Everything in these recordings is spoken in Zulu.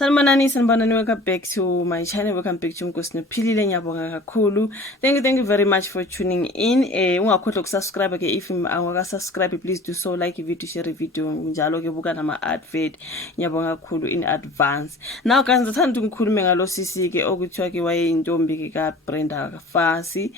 Sanibonani, welcome back to my channel. Welcome back to Mkosinophilile. Ngiyabonga kakhulu. Thank you very much for tuning in. Ungakhohlwa ukusubscribe ke if awaka-subscribe, please do so, like video, share video, njalo ke buka nama advert. Ngiyabonga kakhulu in advance. Now guys, ngithanda ngikhulume ngalo sisi ke okuthiwa ke wayeyintombi ke kaBrenda Fassie.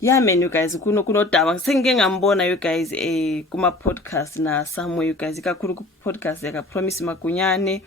Yeah man, you guys, kunodaba sengike ngambona you guys kuma podcast na somewhere you guys kakhulu ku podcast yaka Promise Magunyane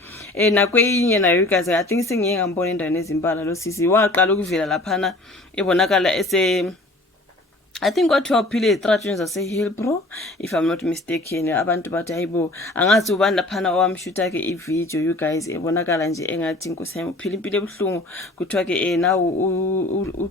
na kweyinye na you guys I think sengike ngambona endaweni ezimbala lo sisi waqala ukuvela laphana ebonakala I think what you phile etrajweni zase Hillbro if I'm not mistaken abantu bathi hayibo angazi ubani laphana owamshuta ke ivideo you guys ebonakala nje engathi inkosami uphila impilo ebuhlungu kuthiwa ke now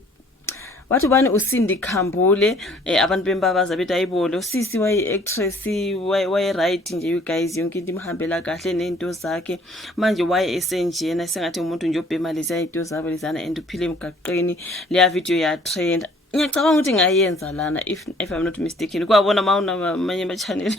wathi bani uSindi Khambule abantu bembabaza bethi ayibolo sisi waye actress waye right nje you guys yonke into imhambela kahle nento zakhe manje waye esenjena sengathi umuntu nje obhema lezi into zabo lezana and uphile emgaqeni leya video ya trend. Ngiyacabanga ukuthi ngayenza lana if I'm not mistaken kwabona manye ama channel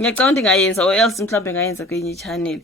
ngiyacabanga ukuthi ngayenza or else mhlawumbe ngayenza kwenye channel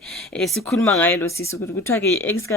sikhuluma ngaye lo sisi ukuthi kuthiwa ke ex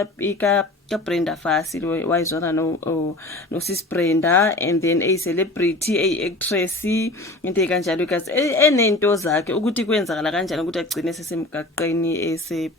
kaBrenda Fassie wayizwana no sis Brenda and then a celebrity a actress into kanjalo kazi enento zakhe ukuthi kwenzakala kanjani ukuthi agcine sesemgaqeni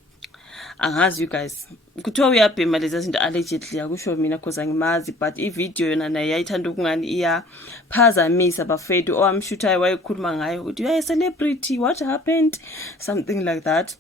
angazi you guys kuthiwa uyabhema lezi zinto allegedly akusho mina because angimazi but ivideo yona naye yayithanda ukungani iyaphazamisa bafethu owamshuthayo wayekhuluma ngayo ukuthi you are a celebrity, what happened, something like that.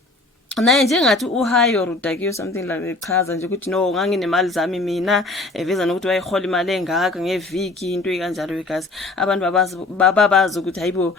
Naye njengathi uhayo rudakiyo something like echaza nje ukuthi no nganginemali zami mina eveza nokuthi wayehola imali engaka ngeviki into ekanjalo wegazi abantu babazi ukuthi hayibo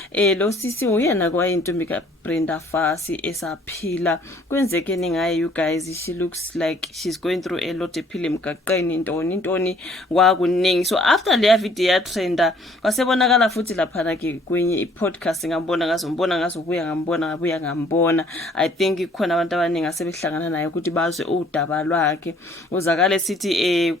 lo sisi uyena kwayintombi kaBrenda Fassie esaphila kwenzekeni ngaye you guys she looks like she's going through a lot ephile emgaqeni intoni kwakuningi. So after le video ya trenda kwasebonakala futhi lapha ke kwenye i-podcast ngambona ngabuya ngambona I think khona abantu abaningi asebehlangana naye ukuthi bazwe udaba lwakhe uzakale sithi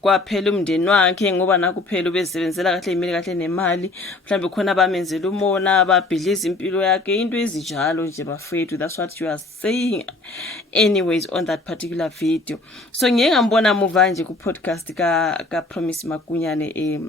kwaphela umndeni wakhe ngoba nakuphela ubesebenzela kahle imali kahle nemali mhlambe khona bamenzela umona babhidliza impilo yakhe into ezinjalo nje bafethu. That's what you are saying anyways on that particular video. So ngeke ngambona muva nje ku podcast ka Promise Magunyane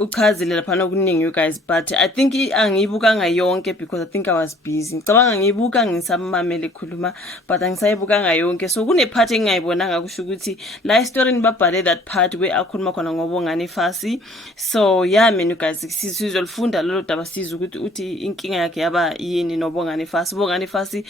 uchazile lapha okuningi you guys but I think angiyibuka ngayonke because I think I was busy. Ngicabanga ngiyibuka ngisamamele ekhuluma but angisayibuka ngayonke. So kune part engayibonanga kusho ukuthi la story nibabhale that part where akhuluma khona ngoBongani Fassie. So yeah man you guys sizolifunda lolo daba siza ukuthi uthi inkinga yakhe yaba yini noBongani Fassie. uBongani Fassie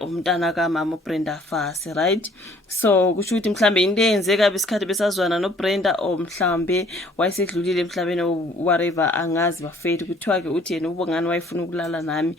umntana kaMama Brenda Fassie, right? So kusho ukuthi mhlambe into eyenzeka besikhathi besazwana noBrenda o mhlambe wayesedlulile mhlabeni whatever angazi bafethu kuthiwa ke uthi yena uBongani wayefuna ukulala nami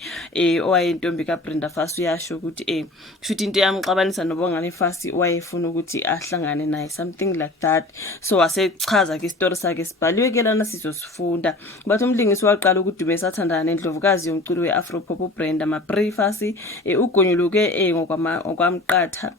owayeyintombi kaBrenda Fassie uyasho ukuthi kushuthi into yamxabanisa noBongani Fassie wayefuna ukuthi ahlangane naye something like that. So wasechaza ke story sakhe sibhaliwe ke lana sizosifunda but umlingisi waqala ukudumisa athandana nendlovukazi yomculo weAfropop uBrenda Fassie ugonyuluke ngokwamqatha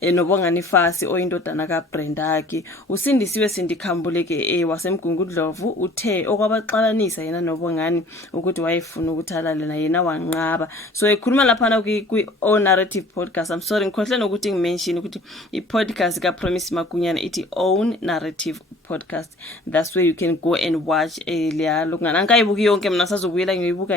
noBongani Fassie oyindodana kaBrenda yakhe usindisiwe Sindi Khambule ke wasemgungudlovu uthe okwabaxabanisa yena noBongani ukuthi wayefuna ukuthi alale na yena wanqaba. So ekhuluma lapha kwi narrative podcast. I'm sorry ngikhohle nokuthi ngimention ukuthi i-podcast ka Promise Magunyane ithi own narrative podcast. That's where you can go and watch leya lokungana angayibuki yonke mina sazobuyela ngiyibuka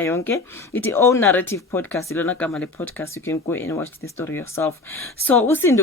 yonke ithi own narrative podcast lona gama le podcast. You can go and watch the story yourself. So uSindi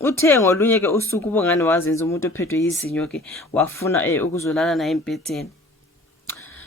uthe ngolunye ke usuku uBongani wazenza umuntu ophethwe yizinyo ke wafuna ukuzolala naye empetheni.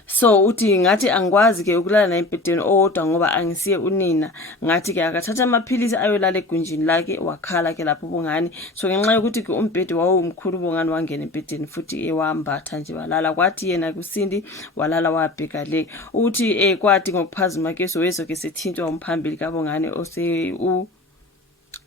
So uthi ngathi angikwazi ke ukulala naye empetheni odwa ngoba angisiye unina ngathi ke akathatha amaphilisi ayolala egunjini lakhe wakhala ke lapho uBongani. So ngenxa yokuthi ke umbhedi wawumkhulu uBongani wangena empetheni futhi ewambatha nje walala kwathi yena kuSindi walala wabheka le uthi kwathi ngokuphazima ke sowezo ke sethintwa umphambili kaBongani ose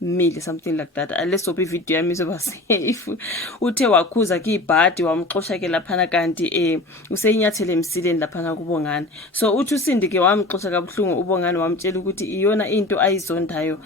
mile something like that. Let's hope video yami izoba safe. Uthe wakhuza ke ibhadi wamxoxa ke laphana kanti useyinyathele emsileni laphana kuBongani. So uthi uSindi ke wamxoxa kabuhlungu uBongani wamtshela ukuthi iyona into ayizondayo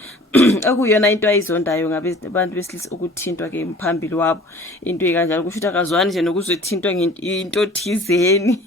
okuyona into ayizondayo ngabe abantu besilisa ukuthintwa ke emphambili wabo into ekanjalo kusho ukuthi akazwani nje nokuzwethintwa into thizeni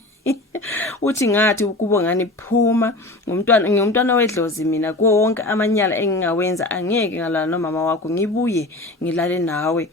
uthi ngathi ukuBongani phuma ngumntwana wedlozi mina kuwo wonke amanyala engingawenza angeke ngalala nomama wakho ngibuye ngilale nawe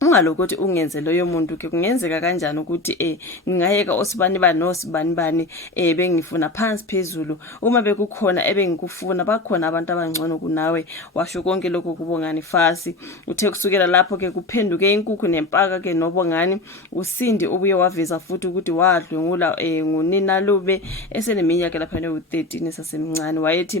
ungalokuthi ungenze loyo muntu ke kungenzeka kanjani ukuthi ngingayeka osibani bani bengifuna phansi phezulu uma bekukhona ebengikufuna bakhona abantu abangcono kunawe washo konke lokho kuBongani Fassie uthe kusukela lapho ke kuphenduke inkukhu nempaka ke noBongani uSindi ubuye waveza futhi ukuthi wadlungula ngunina lube eseneminyaka lapha ne13 sasemncane wayethi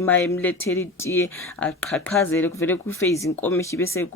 maye emlethela itiye aqhaqhazele kuvele kuphase inkomishi bese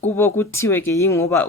kubo kuthiwe ke ngoba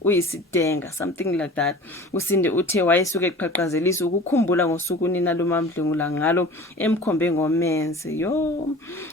uyisidenga something like that uSindi uthe wayesuke eqhaqhazelisa ukukhumbula ngosuku nina lomamdlungula ngalo emkhombe ngomenze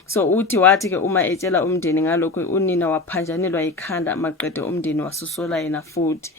so uthi wathi ke uma etshela umndeni ngalokho unina waphanjanelwa ikhanda amaqede umndeni wasusola yena futhi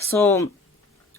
so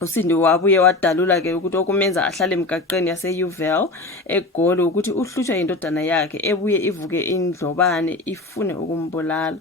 uSindi wabuye wadalula ke ukuthi okumenza ahlale emgaqeni yaseUval eGoli ukuthi uhlushwa indodana yakhe ebuye ivuke indlobane ifune ukumbulala.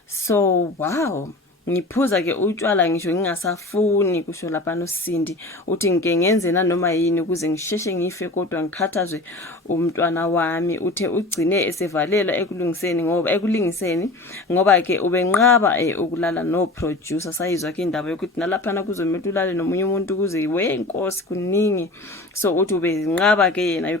So wow, ngiphuza ke utshwala ngisho ngingasafuni kusho lapha noSindi uthi ngike ngenze nanoma yini ukuze ngisheshe ngife kodwa ngikhathazwe umntwana wami uthe ugcine esevalela ekulingiseni ngoba ke ubenqaba ukulala no producer sayizwa ke indaba yokuthi nalapha kuzomela ulale nomunye umuntu kuze wenkosi kuningi so uthi ubenqaba ke yena you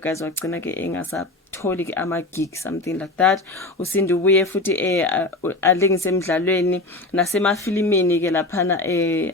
guys wagcina ke tholi ke ama-gig something like that uSindi ubuye futhi alingise emidlalweni nasemafilimini ke laphana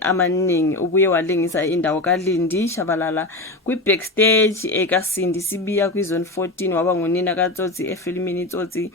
amaningi ubuye walingisa indawo kaLindi Shabalala kwi-backstage kaSindi sibiya kwizone 14 waba ngunina kaTsotsi efilimini Tsotsi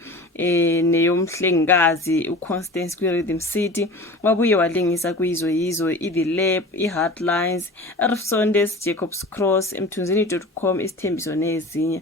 neyomhlengikazi uConstance kwi-Rhythm City wabuye walingisa kwiyizo iThe Lab iHeartlines eRifsondes Jacobs Cross emthunzini.com isithembiso nezinye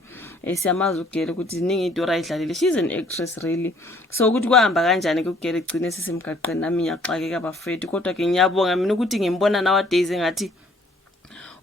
siyamazi ukugela ukuthi ziningi idora ayidlalile she's an actress really so ukuthi kwahamba kanjani ke ukugela igcine sisemgaqeni nami ngiyaxake kabafethu kodwa ke ngiyabonga mina ukuthi ngimbona nowadays engathi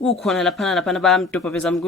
ukhona laphana bayamdobha bezama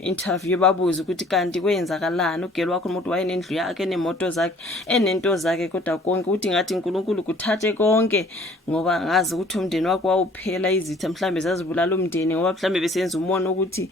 interview babuza ukuthi kanti kwenzakalani ugelo wakho umuntu wayenendlu yakhe nemoto zakhe enento zakhe kodwa konke uthi ngathi uNkulunkulu kuthathe konke ngoba ngazi ukuthi umndeni wakho wawuphela izitha mhlambe zazibulala umndeni ngoba mhlambe besenza umono ukuthi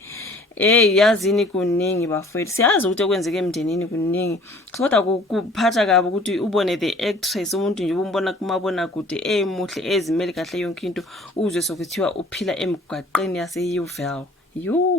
yazini kuningi bafethu siyazi ukuthi okwenzeke emndenini kuningi kodwa kuphatha kabi ukuthi ubone the actress umuntu nje umbona kumabona kude muhle ezimele kahle yonke into uzwe sokuthiwa uphila emgaqeni yaseUval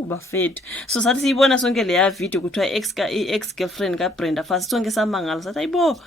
bafethu so sathi siyibona sonke leya video kuthiwa ex girlfriend kaBrenda Fassie sonke samangala sathi ayibo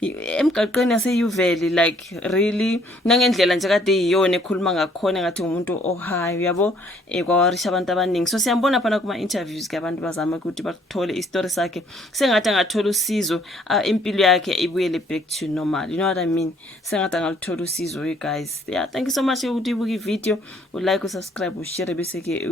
emgaqeni yaseUval like really nangendlela nje kade yiyona ekhuluma ngakhona ngathi umuntu ohayo yabo kwawarisha abantu abaningi so siyambona phana kuma interviews ke abantu bazama ukuthi bathole istory sakhe sengathi angathola usizo impilo yakhe ibuyele back to normal you know what I mean sengathi angalithola usizo guys thank you so much ukuthi ibuka ivideo like usubscribe ushare bese ke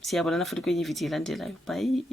siyabonana futhi kwenye video elandelayo bye.